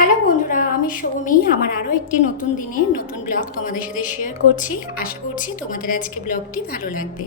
Hello বন্ধুরা, আমি সৌমি। আমার আরও একটি নতুন দিনে নতুন ব্লগ তোমাদের সাথে শেয়ার করছি। আশা করছি তোমাদের আজকে ব্লগটি ভালো লাগবে।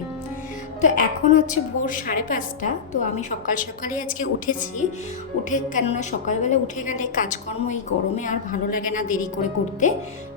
তো এখন হচ্ছে ভোর 5:30। তো আমি সকাল সকালই আজকে উঠেছি। কেননা সকালবেলা উঠে গেলে কাজকর্ম এই গরমে আর ভালো লাগে না দেরি করে করতে।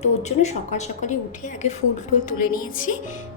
তো ওর জন্য সকাল সকালই উঠে আগে ফুল টুল তুলে নিয়েছি।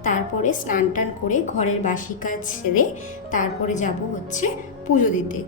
তারপরে স্নান টান করে ঘরের বাসি কাজ সেরে তারপরে যাব হচ্ছে পুজো দিতে।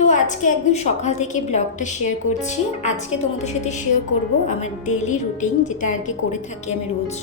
তো আজকে একদম সকাল থেকে ব্লগটা শেয়ার করছি। আজকে তোমাদের সাথে শেয়ার করব আমার ডেইলি রুটিন, যেটা আর কি করে থাকি আমি রোজ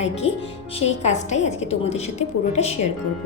আর কি, সেই কাজটাই আজকে তোমাদের সাথে পুরোটা শেয়ার করব।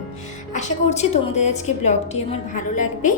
আশা করছি তোমাদের আজকে ব্লগটি আমার ভালো লাগবে।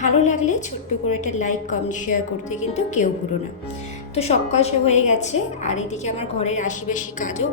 ভালো লাগলে ছোট্ট করে একটা লাইক কমেন্ট শেয়ার করতে কিন্তু কেউ ভুলো না। তো সকাল হয়ে গেছে, আর এদিকে আমার ঘরের আশিবাসী কাজও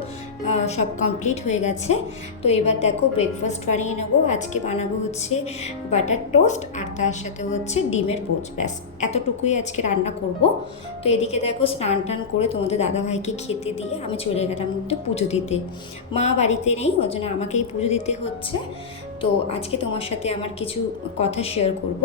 সব কমপ্লিট হয়ে গেছে। তো এবার দেখো ব্রেকফাস্ট বানিয়ে নেবো। আজকে বানাবো হচ্ছে বাটার টোস্ট, আর তার সাথে হচ্ছে ডিমের পোচ। ব্যাস এতটুকুই আজকে রান্না করব। তো এদিকে দেখো স্নান টান করে তোমাদের দাদাভাইকে খেতে দিয়ে আমি চলে গেলাম কিন্তু পুজো দিতে। মা বাড়িতে নেই, ওই জন্য আমাকেই পুজো দিতে হচ্ছে। তো আজকে তোমার সাথে আমার কিছু কথা শেয়ার করব।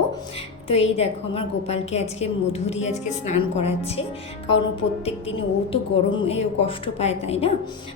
তো এই দেখো আমার গোপালকে আজকে মধু দিয়ে আজকে স্নান করাচ্ছে, কারণ ও প্রত্যেক দিনে ও তো গরমে ও কষ্ট পায়, তাই না?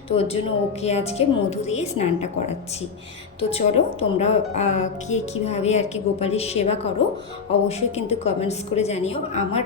তো ওর জন্য ওকে আজকে মধু দিয়ে স্নানটা করাচ্ছি। তো চলো তোমরা কে কীভাবে আর কি গোপালের সেবা করো অবশ্যই কিন্তু কমেন্টস করে জানিও। আমার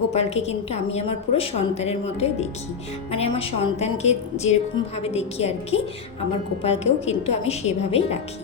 গোপালকে কিন্তু আমি আমার পুরো সন্তানের মতোই দেখি, মানে আমার সন্তানকে যেরকমভাবে দেখি আর কি, আমার গোপালকেও কিন্তু আমি সেভাবেই রাখি।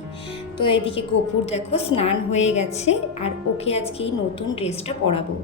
তো এদিকে গোপুর দেখো স্নান হয়ে গেছে, আর ওকে আজকে এই নতুন ড্রেসটা পরাবো।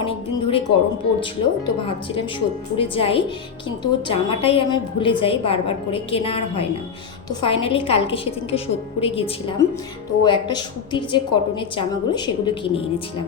অনেক দিন ধরে গরম পড়ছিল, তো ভাবছিলাম সোদপুরে যাই, কিন্তু ওর জামাটাই আমি ভুলে যাই, বারবার করে কেনা আর হয় না। তো ফাইনালি কালকে সেদিনকে সোদপুরে গেছিলাম, তো একটা সুতির যে কটনের জামাগুলো সেগুলো কিনে এনেছিলাম।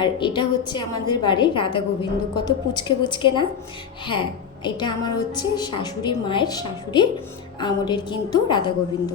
আর এটা হচ্ছে আমাদের বাড়ির রাধা গোবিন্দ, কত পুচকে পুচকে না? হ্যাঁ, এটা আমার হচ্ছে শাশুড়ি মায়ের শাশুড়ির আমলের কিন্তু রাধা গোবিন্দ।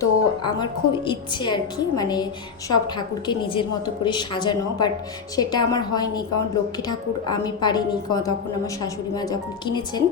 তো আমার খুব ইচ্ছে আর কি, মানে সব ঠাকুরকে নিজের মতো করে সাজানো, বাট সেটা আমার হয়নি, কারণ লক্ষ্মী ঠাকুর আমি পারিনি। তখন আমার শাশুড়ি মা যখন কিনেছেন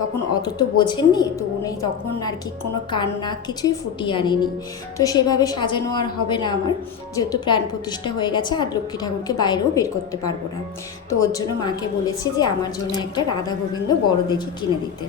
তখন অত তো বোঝেননি, তো উনি তখন আর কি কোনো কান্না কিছুই ফুটিয়ে আনেনি। তো সেভাবে সাজানো আর হবে না আমার, যেহেতু প্রাণ প্রতিষ্ঠা হয়ে গেছে, আর লক্ষ্মী ঠাকুরকে বাইরেও বের করতে পারবো না। তো ওর জন্য মাকে বলেছি যে আমার জন্য একটা রাধা গোবিন্দ বড় দেখে কিনে দিতে।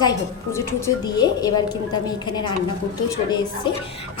যাই হোক, পুজো টুজো দিয়ে এবার কিন্তু আমি এখানে রান্না করতেও চলে এসেছি।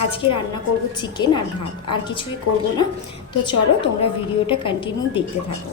আজকে রান্না করব চিকেন আর ভাত, আর কিছুই করব না। তো চলো তোমরা ভিডিওটা কন্টিনিউ দেখতে থাকো।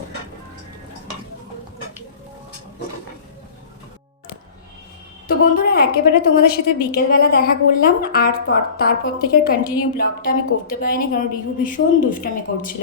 তো বন্ধুরা, একেবারে তোমাদের সাথে বিকেলবেলা দেখা করলাম, আর তারপর থেকে কন্টিনিউ ব্লগটা আমি করতে পারিনি, কারণ রিহু ভীষণ দুষ্টামি করছিল।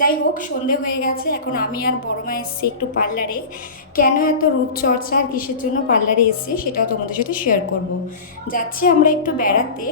যাই হোক, সন্ধে হয়ে গেছে, এখন আমি আর বড় মা এসেছি একটু পার্লারে। কেন এত রূপচর্চা আর কিসের জন্য পার্লারে এসেছি সেটাও তোমাদের সাথে শেয়ার করব। যাচ্ছি আমরা একটু বেড়াতে,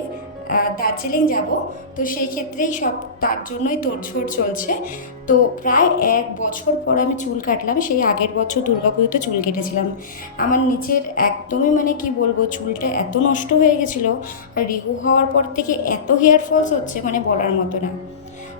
দার্জিলিং যাব। তো সেই ক্ষেত্রেই সব তার জন্যই তোড়জোড় চলছে। তো প্রায় 1 বছর পর আমি চুল কাটলাম। সেই আগের বছর দুর্গাপুজোতে চুল কেটেছিলাম। আমার নিচের একদমই মানে কি বলবো, চুলটা এত নষ্ট হয়ে গেছিলো, আর রিহু হওয়ার পর থেকে এত হেয়ার ফলস হচ্ছে মানে বলার মতো না।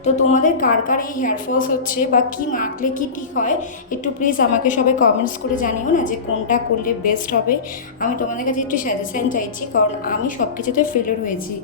তো তোমাদের কার কার এই হেয়ার ফলস হচ্ছে বা কি মাখলে কি ঠিক হয়, একটু প্লিজ আমাকে সবাই কমেন্টস করে জানিও না, যে কোনটা করলে বেস্ট হবে। আমি তোমাদের কাছে একটু সাজেশান চাইছি, কারণ আমি সব কিছুতে ফেলিওর হয়েছি।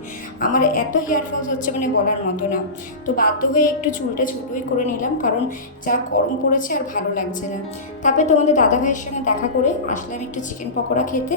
আমার এত হেয়ার ফলস হচ্ছে মানে বলার মতো না। তো বাধ্য হয়ে একটু চুলটা ছোটোই করে নিলাম, কারণ যা গরম পড়েছে আর ভালো লাগছে না। তারপরে তোমাদের দাদাভাইয়ের সঙ্গে দেখা করে আসলাম একটু চিকেন পকোড়া খেতে।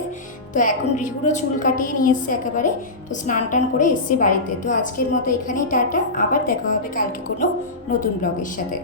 তো এখন রিহুরও চুল কাটিয়ে নিয়ে এসছে একেবারে। তো স্নান টান করে এসছি বাড়িতে। তো আজকের মতো এখানেই টাটা, আবার দেখা হবে কালকে কোনো নতুন ব্লগের সাথে।